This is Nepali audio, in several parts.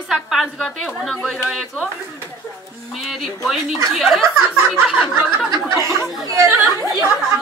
वैशाख 5 गते हुन गइरहेको मेरी बहिनी की अरे सुस्मिता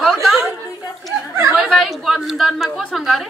गौतम वैवाहिक बन्धनमा कोसँग अरे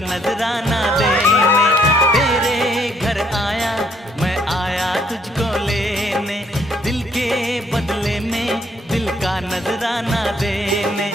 नजराना देने तेरे घर आया मैं आया तुझको लेने दिल के बदले में दिल का नजराना देने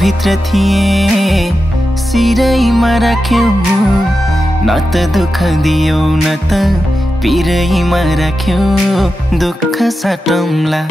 भित्र थिए सिरैमा राख्यौ न त दुःख दियौ न त पिरैमा राख्यौ दुःख साटौँला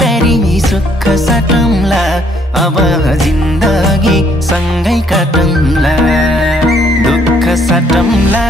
प्यारी सुख साटौँला अब जिन्दगी सँगै काटौँला दुःख साटौँला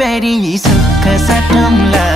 प्यारी सुख साटौँला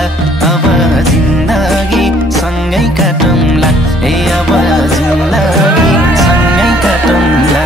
अब जिन्दगी सँगै काटौँला ए अब जिन्दगी सँगै काटौँला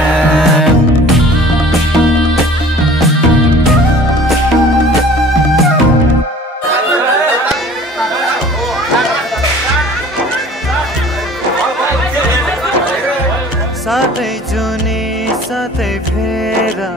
साथै जुनी साथै फेरा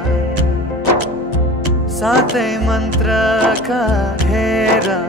साथै मन्त्रका हेरा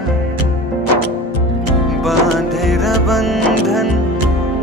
बाँधेर बन्धन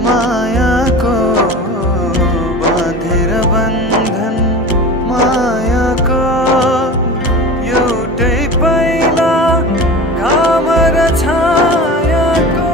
मायाको बाँधेर बन्धन मायाको एउटै पाइला घाम र छायाको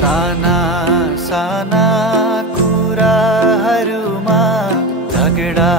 साना साना कुराहरूमा झगडा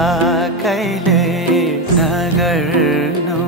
कहिले नगर्नु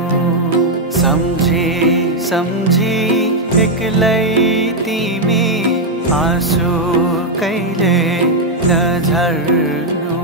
सम्झी एक्लै तिमी आँसु कहिले नझर्नु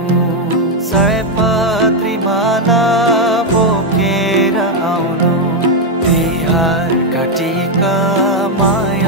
सयपत्री माला बोकेर आउनु तिहार काटिका माया